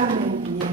permanentne.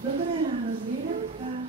Dobré ráno, zvieratka.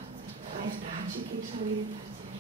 Aj vtáčiky, čo lietate.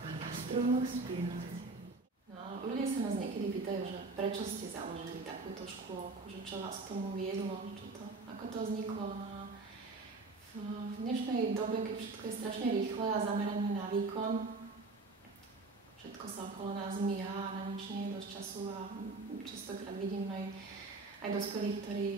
A na stromoch spievate. No, ľudia sa nás niekedy pýtajú, že prečo ste založili takúto škôlku, že čo vás k tomu viedlo, ako to vzniklo. No, v dnešnej dobe, keď všetko je strašne rýchle a zamerané na výkon, všetko sa okolo nás míha a na nič nie je dosť času a častokrát vidím aj dospelých, ktorí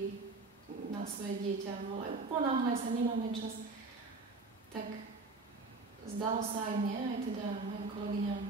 na svoje dieťa volajú, ponáhľaj sa, nemáme čas. Tak zdalo sa aj mne, aj teda mojim kolegyňam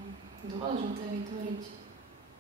dôležité vytvoriť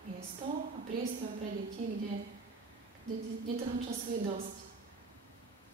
miesto a priestor pre deti, kde toho času je dosť.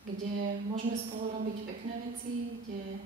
Kde môžeme spolu robiť pekné veci, kde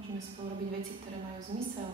môžeme spolu robiť veci, ktoré majú zmysel.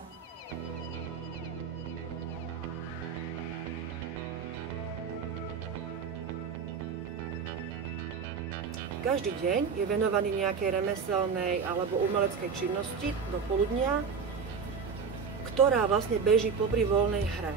Každý deň je venovaný nejakej remeselnej alebo umeleckej činnosti do poludnia, ktorá vlastne beží popri voľnej hre.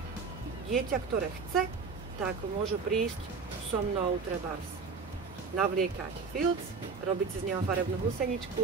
Dieťa, ktoré chce, tak môže prísť so mnou trebárs navliekať filc, robiť si z neho farebnú huseničku,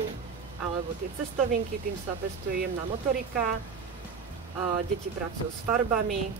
alebo tie cestovinky, tým sa pestuje jemná motorika. Deti pracujú s farbami,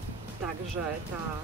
takže tá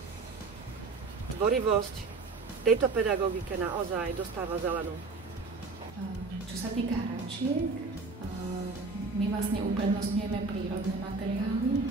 tvorivosť v tejto pedagogike naozaj dostáva zelenú. Čo sa týka hračiek, my vlastne uprednostňujeme prírodné materiály,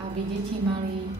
aby deti mali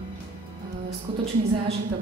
skutočný zážitok,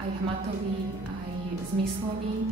aj hmatový, aj zmyslový,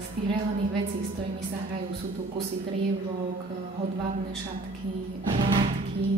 z tých reálnych vecí, s ktorými sa hrajú. Sú tu kusy drievok, hodvábne šatky, látky,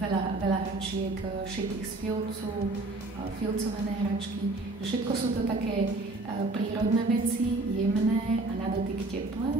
veľa hračiek šitých z filcu, filcované hračky. Všetko sú to také prírodné veci, jemné a na dotyk teplé,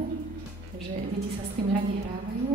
že deti sa s tým radi hrávajú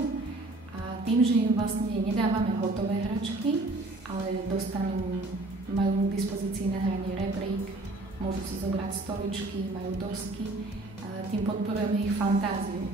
a tým, že im vlastne nedávame hotové hračky, ale majú k dispozícii na hranie rebrík, môžu si zobrať stoličky, majú dosky, tým podporujeme ich fantáziu.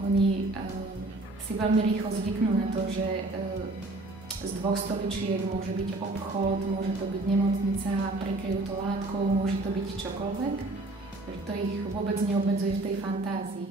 Oni si veľmi rýchlo zvyknú na to, že z 2 stoličiek môže byť obchod, môže to byť nemocnica, prekryjú to látkou, môže to byť čokoľvek. To ich vôbec neobmedzuje v tej fantázii.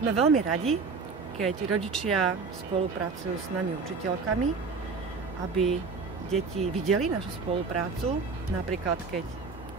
Sme veľmi radi, keď rodičia spolupracujú s nami učiteľkami, aby deti videli našu spoluprácu, napríklad keď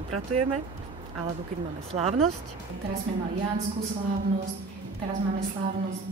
upratujeme, alebo keď máme slávnosť. Teraz sme mali Jánsku slávnosť, teraz máme slávnosť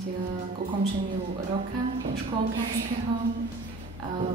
k ukončeniu roka škôlkarského.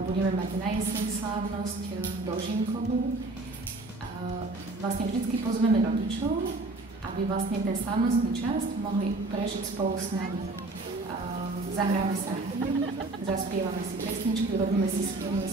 Budeme mať na jeseň slávnosť dožinkovú. Vlastne vždycky pozveme rodičov, aby vlastne ten slávnostný čas mohli prežiť spolu s nami. Zahráme sa, zaspievame si pesničky, robíme si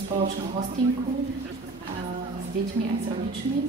spoločnú hostinku s deťmi aj s rodičmi.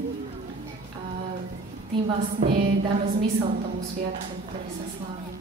Tým vlastne dáme zmysel tomu sviatku, ktorý sa slávi.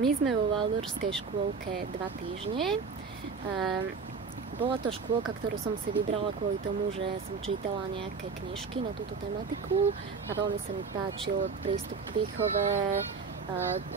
My sme vo Waldorfskej škôlke 2 týždne. Bola to škôlka, ktorú som si vybrala kvôli tomu, že som čítala nejaké knižky na túto tematiku a veľmi sa mi páčil prístup k výchove,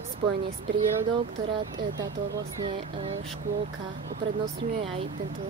spojenie s prírodou, ktorá táto vlastne škôlka uprednostňuje, aj tento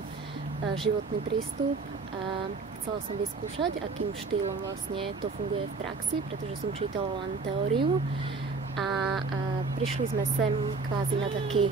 životný prístup. A chcela som vyskúšať, akým štýlom vlastne to funguje v praxi, pretože som čítala len teóriu a prišli sme sem kvázi na taký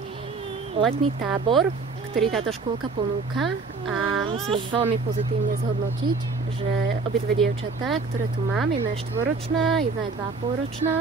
letný tábor, ktorý táto škôlka ponúka a musím veľmi pozitívne zhodnotiť, že obidve dievčatá, ktoré tu mám, jedna je 4-ročná, jedna je 2,5-ročná,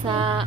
sa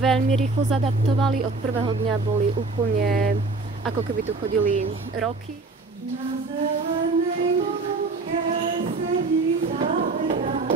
veľmi rýchlo zadaptovali. Od prvého dňa boli úplne, ako keby tu chodili roky. Na zelenej lúke sedí záhľad,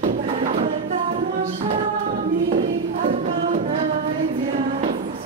prepletá nožami ako najviac.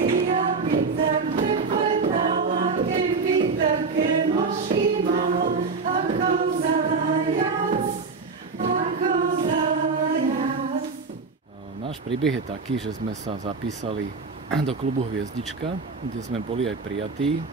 Ja by tak prepletala, keby také nožky mal, ako zajac, ako zajac. Náš príbeh je taký, že sme sa zapísali do klubu Hviezdička, kde sme boli aj prijatí.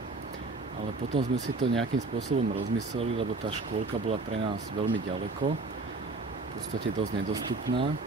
Ale potom sme si to nejakým spôsobom rozmysleli, lebo tá škôlka bola pre nás veľmi ďaleko, v podstate dosť nedostupná.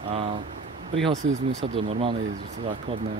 A prihlásili sme sa do normálnej základnej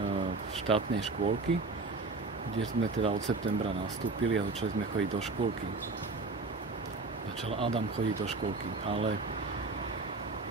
štátnej škôlky, kde sme teda od septembra nastúpili a začali sme chodiť do škôlky. Začal Adam chodiť do škôlky, ale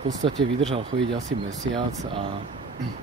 v podstate vydržal chodiť asi mesiac a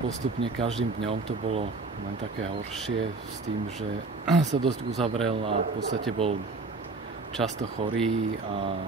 postupne každým dňom to bolo len také horšie s tým, že sa dosť uzavrel a v podstate bol často chorý a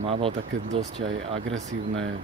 mával také dosť aj agresívne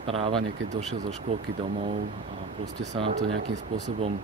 správanie, keď došiel zo škôlky domov a proste sa na to nejakým spôsobom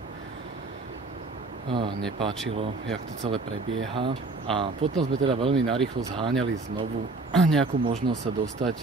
nepáčilo, jak to celé prebieha. A potom sme teda veľmi narýchlo zháňali znovu nejakú možnosť sa dostať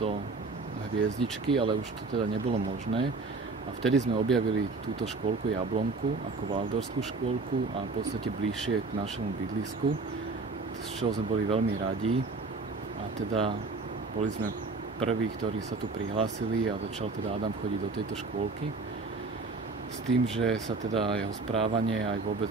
do Hviezdičky, ale už to teda nebolo možné. A vtedy sme objavili túto škôlku Jablonku ako waldorskú škôlku a v podstate bližšie k našemu bydlisku, z čoho sme boli veľmi radi. A teda boli sme prví, ktorí sa tu prihlásili a začal teda Adam chodiť do tejto škôlky. S tým, že sa teda jeho správanie aj vôbec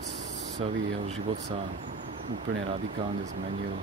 celý jeho život sa úplne radikálne zmenil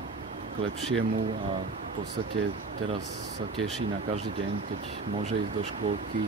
k lepšiemu a v podstate teraz sa teší na každý deň, keď môže ísť do škôlky